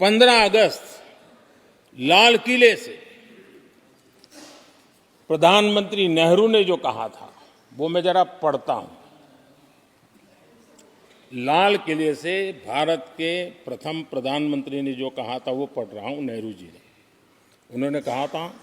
15 अगस्त लाल किले से प्रधानमंत्री नेहरू ने जो कहा था वो मैं जरा पढ़ता हूं। लाल किले से भारत के प्रथम प्रधानमंत्री ने जो कहा था वो पढ़ रहा हूं, नेहरू जी ने। उन्होंने कहा था,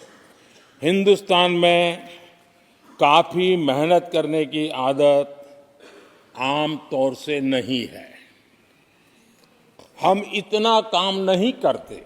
हिंदुस्तान में काफी मेहनत करने की आदत आम तौर से नहीं है। हम इतना काम नहीं करते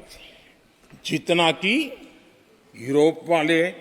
जितना कि यूरोप वाले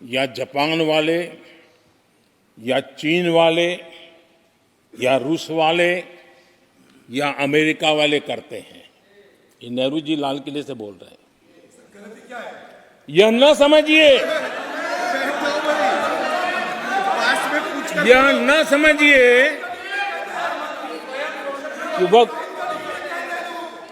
या जापान वाले या चीन वाले या रूस वाले या अमेरिका वाले करते हैं। ये नेहरू जी लाल किले से बोल रहे हैं। यह न समझिए, यह न समझिए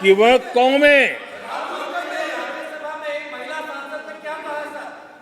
कि वह कौमें,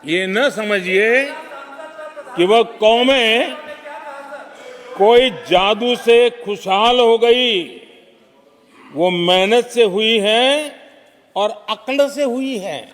ये न समझिए कि वह कौमें कोई जादू से खुशहाल हो गई। वो मेहनत से हुई है और अक्ल से हुई है।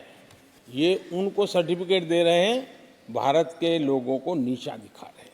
ये उनको सर्टिफिकेट दे रहे हैं, भारत के लोगों को नीचा दिखा रहे हैं।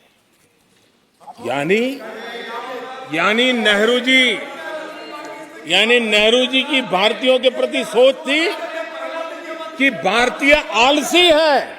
यानी नेहरू जी की भारतीयों के प्रति सोच थी कि भारतीय आलसी है।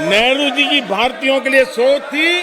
नेहरू जी की भारतीयों के लिए सोच थी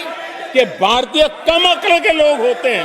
कि भारतीय कम अक्ल के लोग होते हैं।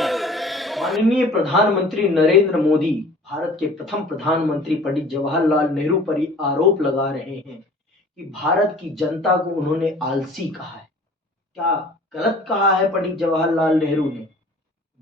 माननीय प्रधानमंत्री नरेंद्र मोदी भारत के प्रथम प्रधानमंत्री पंडित जवाहरलाल नेहरू पर ही आरोप लगा रहे हैं कि भारत की जनता को उन्होंने आलसी कहा है। क्या गलत कहा है पंडित जवाहरलाल नेहरू ने?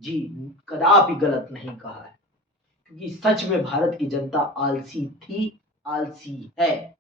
जी, कदापि गलत नहीं कहा है, क्योंकि सच में भारत की जनता आलसी थी, आलसी है।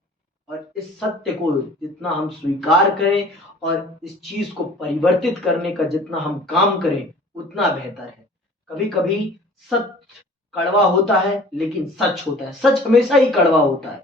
और इस सत्य को जितना हम स्वीकार करें और इस चीज को परिवर्तित करने का जितना हम काम करें उतना बेहतर है। कभी कभी सत्य कड़वा होता है, लेकिन सच होता है। सच हमेशा ही कड़वा होता है।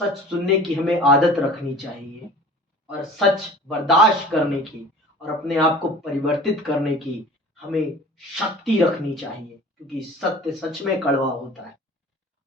सच सुनने की हमें आदत रखनी चाहिए और सच बर्दाश्त करने की और अपने आप को परिवर्तित करने की हमें शक्ति रखनी चाहिए, क्योंकि सत्य सच में कड़वा होता है।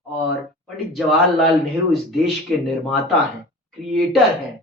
और पंडित जवाहरलाल नेहरू इस देश के निर्माता हैं, क्रिएटर हैं।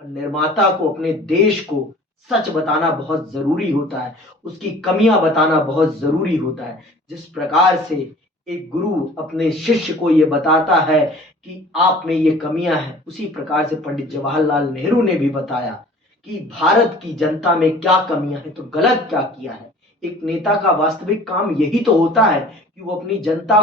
और निर्माता को अपने देश को सच बताना बहुत जरूरी होता है, उसकी कमियां बताना बहुत जरूरी होता है। जिस प्रकार से एक गुरु अपने शिष्य को ये बताता है कि आप में ये कमियां हैं, उसी प्रकार से पंडित जवाहरलाल नेहरू ने भी बताया कि भारत की जनता में क्या कमियां हैं, तो गलत क्या किया है। एक नेता का वास्तविक काम यही तो होता है कि वो अपनी जनता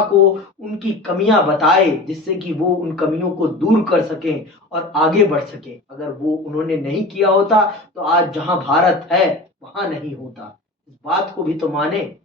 को उनकी कमियां बताए, जिससे कि वो उन कमियों को दूर कर सकें और आगे बढ़ सके। अगर वो उन्होंने नहीं किया होता तो आज जहां भारत है वहां नहीं होता। इस बात को भी तो माने।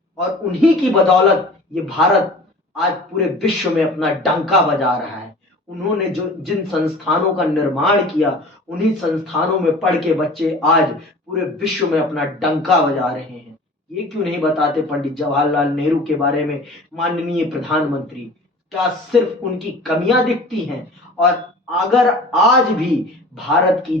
और उन्हीं की बदौलत ये भारत आज पूरे विश्व में अपना डंका बजा रहा है। उन्होंने जो जिन संस्थानों का निर्माण किया, उन्हीं संस्थानों में पढ़ के बच्चे आज पूरे विश्व में अपना डंका बजा रहे हैं। ये क्यों नहीं बताते पंडित जवाहरलाल नेहरू के बारे में माननीय प्रधानमंत्री? क्या सिर्फ उनकी कमियां दिखती हैं? और अगर आज भी भारत की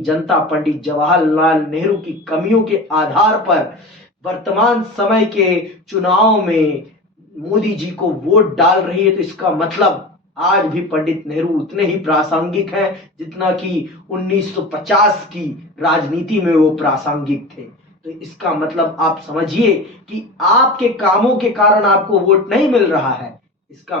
जनता पंडित जवाहरलाल नेहरू की कमियों के आधार पर वर्तमान समय के चुनाव में मोदी जी को वोट डाल रही है, तो इसका मतलब आज भी पंडित नेहरू उतने ही प्रासंगिक हैं जितना कि 1950 की राजनीति में वो प्रासंगिक थे। तो इसका मतलब आप समझिए कि आपके कामों के कारण आपको वोट नहीं मिल रहा है। इसका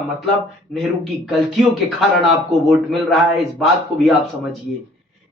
मतलब नेहरू की गलतियों के कारण आपको वोट मिल रहा है। इस बात को भी आप समझिए।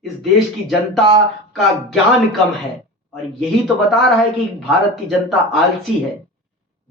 इस देश की जनता का ज्ञान कम है और यही तो बता रहा है कि भारत की जनता आलसी है।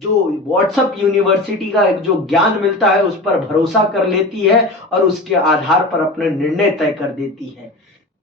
जो व्हाट्सएप यूनिवर्सिटी का एक जो ज्ञान मिलता है उस पर भरोसा कर लेती है और उसके आधार पर अपने निर्णय तय कर देती है।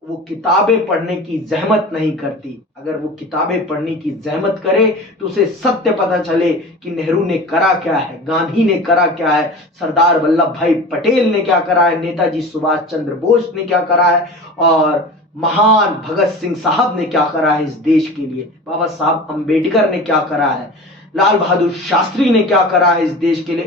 वो किताबें पढ़ने की जहमत नहीं करती। अगर वो किताबें पढ़ने की जहमत करे तो उसे सत्य पता चले कि नेहरू ने करा क्या है, गांधी ने करा क्या है, सरदार वल्लभ भाई पटेल ने क्या करा है, नेताजी सुभाष चंद्र बोस ने क्या करा है और महान भगत सिंह साहब ने क्या करा है इस देश के लिए, बाबा साहब अंबेडकर ने क्या करा है, लाल बहादुर शास्त्री ने क्या करा है इस देश के लिए,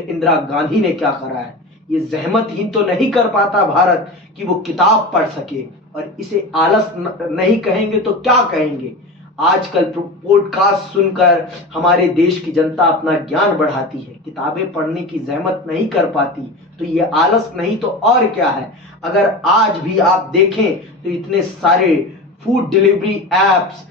इंदिरा गांधी ने क्या करा है। ये जहमत ही तो नहीं कर पाता भारत कि वो किताब पढ़ सके। और इसे आलस नहीं कहेंगे तो क्या कहेंगे? आजकल पॉडकास्ट सुनकर हमारे देश की जनता अपना ज्ञान बढ़ाती है, किताबें पढ़ने की जहमत नहीं कर पाती, तो ये आलस नहीं तो और क्या है। अगर आज भी आप देखें तो इतने सारे फूड डिलीवरी एप्स,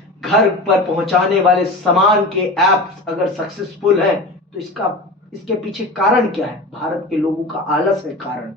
घर पर पहुंचाने वाले सामान के एप्स अगर सक्सेसफुल हैं तो इसके पीछे कारण क्या है? भारत के लोगों का आलस है कारण।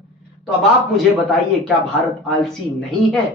तो अब आप मुझे बताइए, क्या भारत आलसी नहीं है?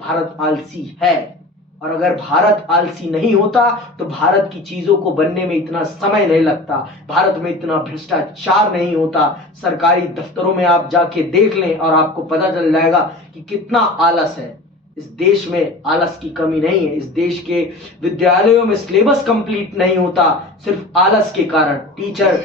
भारत आलसी है। और अगर भारत आलसी नहीं होता तो भारत की चीजों को बनने में इतना समय नहीं लगता, भारत में इतना भ्रष्टाचार नहीं होता। सरकारी दफ्तरों में आप जाके देख लें और आपको पता चल जाएगा कि कितना आलस है। इस देश में आलस की कमी नहीं है। इस देश के विद्यालयों में सिलेबस कंप्लीट नहीं होता सिर्फ आलस के कारण। टीचर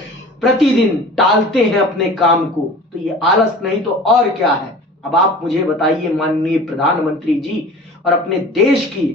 प्रतिदिन टालते हैं अपने काम को, तो ये आलस नहीं तो और क्या है। अब आप मुझे बताइए माननीय प्रधानमंत्री जी, और अपने देश की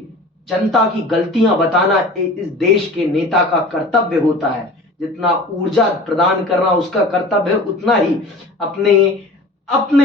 जनता की गलतियां बताना इस देश के नेता का कर्तव्य होता है। जितना ऊर्जा प्रदान करना उसका कर्तव्य है, उतना ही अपने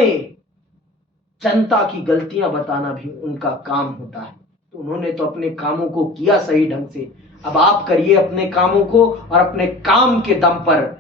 जनता की गलतियां बताना भी उनका काम होता है। तो उन्होंने तो अपने कामों को किया सही ढंग से। अब आप करिए अपने कामों को और अपने काम के दम पर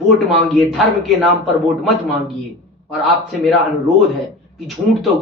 वोट मांगिए, धर्म के नाम पर वोट मत मांगिए। और आपसे मेरा अनुरोध है कि झूठ तो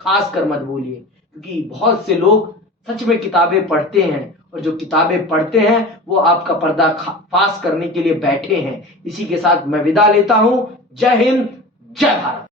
खास कर मत बोलिए, क्योंकि बहुत से लोग सच में किताबें पढ़ते हैं और जो किताबें पढ़ते हैं वो आपका पर्दाफाश करने के लिए बैठे हैं। इसी के साथ मैं विदा लेता हूं। जय हिंद, जय भारत।